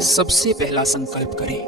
सबसे पहला संकल्प करें,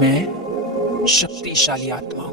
मैं शक्तिशाली आत्मा हूं।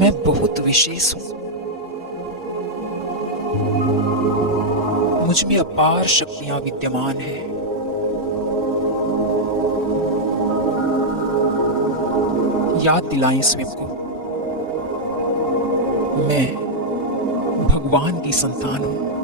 मैं बहुत विशेष हूं। मुझ में अपार शक्तियां विद्यमान हैं। याद दिलाएं स्वयं को, मैं भगवान की संतान हूं।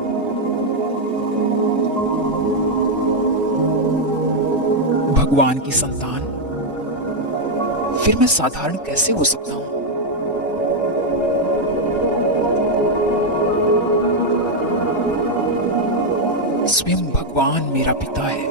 भगवान की संतान, फिर मैं साधारण कैसे हो सकता हूं? स्वयं भगवान मेरा पिता है,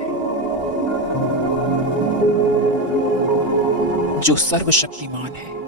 जो सर्वशक्तिमान है।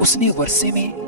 उसने वर्षे में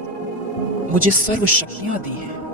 मुझे सर्व शक्तियां दी हैं।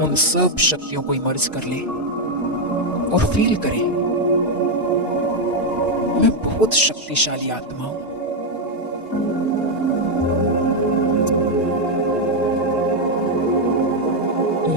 उन सब शक्तियों को इमर्ज कर ले और फील करें, मैं बहुत शक्तिशाली आत्मा हूं।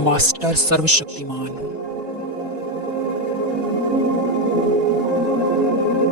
मास्टर सर्वशक्तिमान हूं।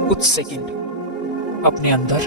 कुछ सेकंड अपने अंदर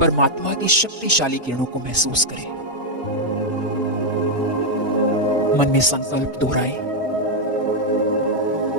परमात्मा की शक्तिशाली किरणों को महसूस करें। मन में संकल्प दोहराएं,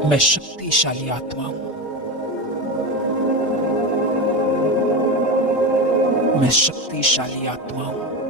मैं शक्तिशाली आत्मा हूं। मैं शक्तिशाली आत्मा हूं।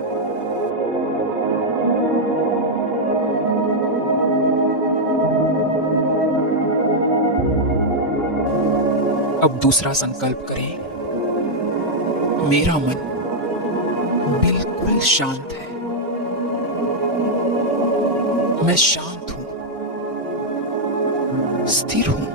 अब दूसरा संकल्प करें, मेरा मन बिल्कुल शांत है। मैं शांत हूं, स्थिर हूं।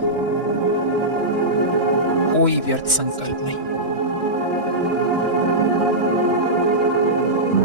कोई व्यर्थ संकल्प नहीं।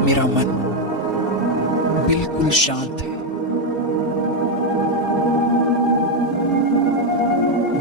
मेरा मन बिल्कुल शांत है।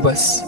बस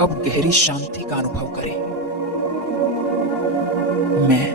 अब गहरी शांति का अनुभव करें। मैं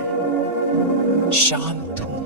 शांत हूं,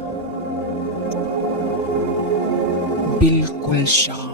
बिल्कुल शांत।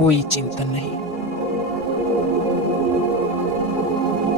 कोई चिंतन नहीं।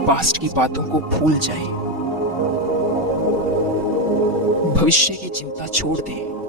पास्ट की बातों को भूल जाएं। भविष्य की चिंता छोड़ दें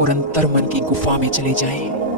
और अंतर मन की गुफा में चले जाएं।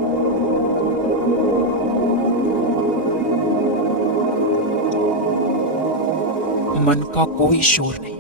मन का कोई शोर नहीं।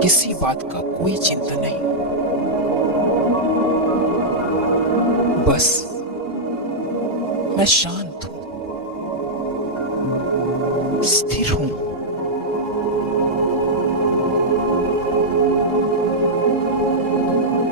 किसी बात का कोई चिंतन नहीं। बस मैं शांत हूं, स्थिर हूं।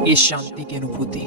ये शांति की अनुभूति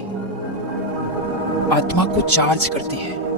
आत्मा को चार्ज करती है,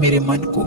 मेरे मन को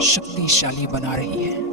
शक्तिशाली बना रही है।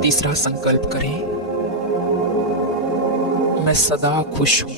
तीसरा संकल्प करें, मैं सदा खुश हूं।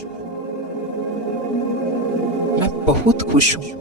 मैं बहुत खुश हूं।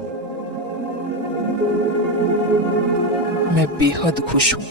मैं बेहद खुश हूं।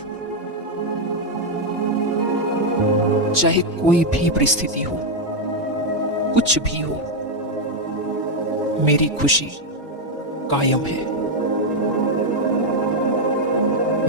चाहे कोई भी परिस्थिति हो, कुछ भी हो, मेरी खुशी कायम है।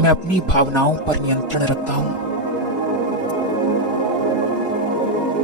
मैं अपनी भावनाओं पर नियंत्रण रखता हूं।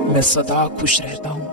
मैं सदा खुश रहता हूं।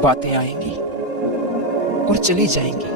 बातें आएंगी और चली जाएंगी,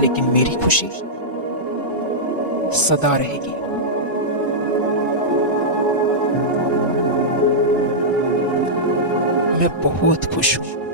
लेकिन मेरी खुशी सदा रहेगी। मैं बहुत खुश हूं।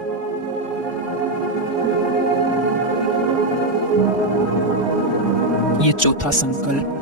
ये चौथा संकल्प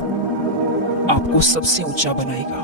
आपको सबसे ऊंचा बनाएगा,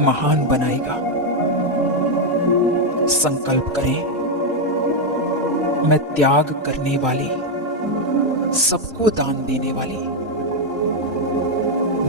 महान बनाएगा। संकल्प करें, मैं त्याग करने वाली, सबको दान देने वाली,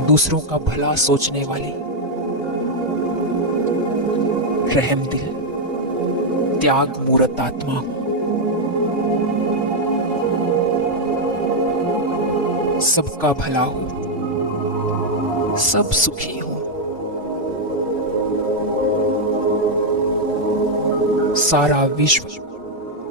दूसरों का भला सोचने वाली, रहम दिल, त्याग मूर्त आत्मा हूं। सबका भला हो, सब सुखी हो, सारा विश्व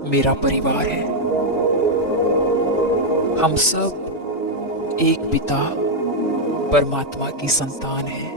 मेरा परिवार है। हम सब एक पिता परमात्मा की संतान हैं।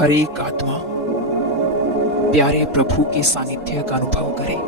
हर एक आत्मा प्यारे प्रभु के सानिध्य का अनुभव करे,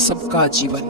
सबका जीवन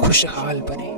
खुशहाल बने।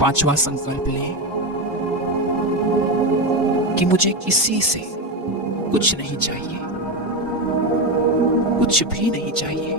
पांचवा संकल्प लें कि मुझे किसी से कुछ नहीं चाहिए, कुछ भी नहीं चाहिए।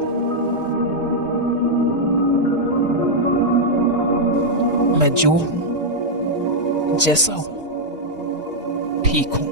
मैं जो हूं, जैसा हूं, ठीक हूं।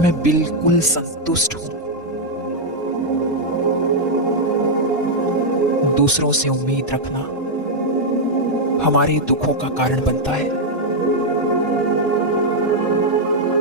मैं बिल्कुल संतुष्ट हूं। दूसरों से उम्मीद रखना हमारे दुखों का कारण बनता है।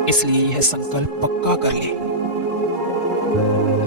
इसलिए यह संकल्प पक्का कर ले,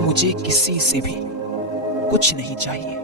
मुझे किसी से भी कुछ नहीं चाहिए।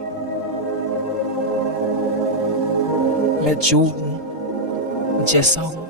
मैं जो हूं, जैसा हूं,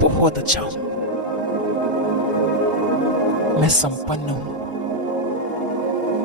बहुत अच्छा हूं। मैं संपन्न हूं,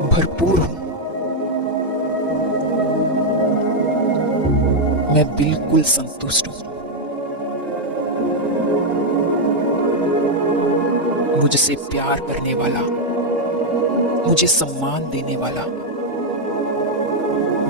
भरपूर हूं। मैं बिल्कुल संतुष्ट हूं। मुझसे प्यार करने वाला, मुझे सम्मान देने वाला,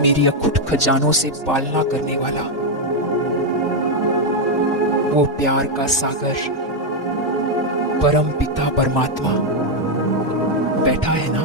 मेरी अखुट खजानों से पालना करने वाला, वो प्यार का सागर परम पिता परमात्मा बैठा है ना।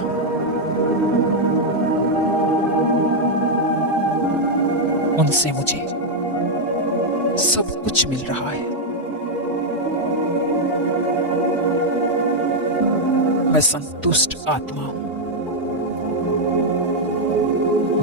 उनसे मुझे सब कुछ मिल रहा है। मैं संतुष्ट आत्मा हूं,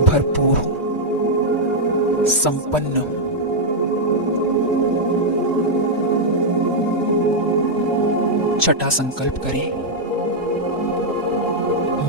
भरपूर हूं, संपन्न हूं। छठा संकल्प करें,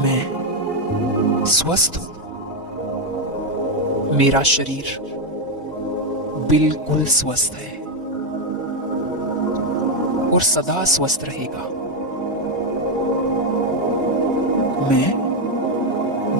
मैं स्वस्थ हूं। मेरा शरीर बिल्कुल स्वस्थ है और सदा स्वस्थ रहेगा। मैं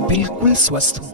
बिल्कुल स्वस्थ हूं।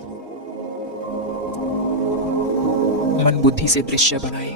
मन बुद्धि से दृश्य बनाए,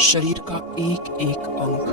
शरीर का एक एक अंग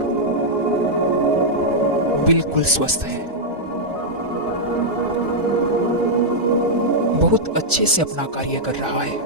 बिल्कुल स्वस्थ है, बहुत अच्छे से अपना कार्य कर रहा है।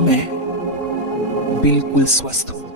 मैं बिल्कुल स्वस्थ हूं।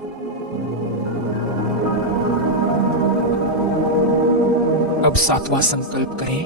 अब सातवां संकल्प करें,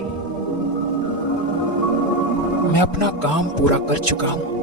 मैं अपना काम पूरा कर चुका हूं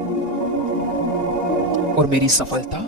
और मेरी सफलता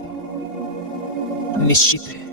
निश्चित है।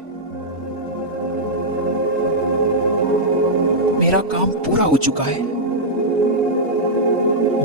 मेरा काम पूरा हो चुका है।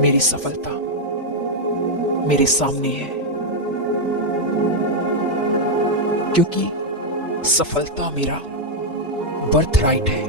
मेरी सफलता मेरे सामने है, क्योंकि सफलता मेरा बर्थ राइट है।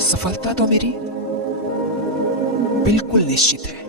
सफलता तो मेरी बिल्कुल निश्चित है।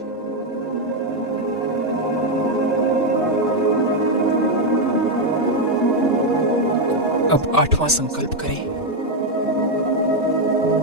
अब आठवां संकल्प करें,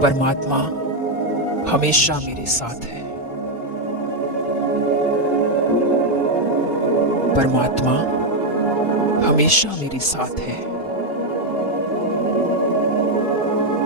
परमात्मा हमेशा मेरे साथ है। परमात्मा हमेशा मेरे साथ है।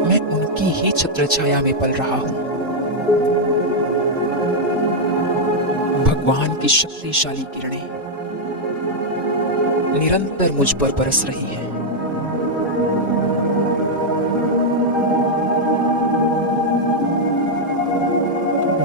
मैं उनकी ही छत्र छाया में पल रहा हूं। भगवान की शक्तिशाली किरणें निरंतर मुझ पर बरस रही हैं।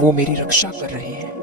वो मेरी रक्षा कर रहे हैं।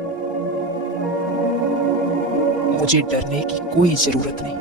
मुझे डरने की कोई जरूरत नहीं।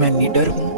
मैं निडर हूं,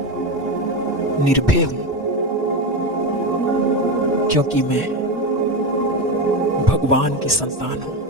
निर्भय हूं, क्योंकि मैं भगवान की संतान हूं।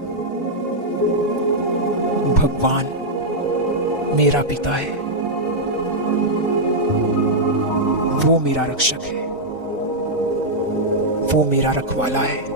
भगवान मेरा पिता है। वो मेरा रक्षक है। वो मेरा रखवाला है।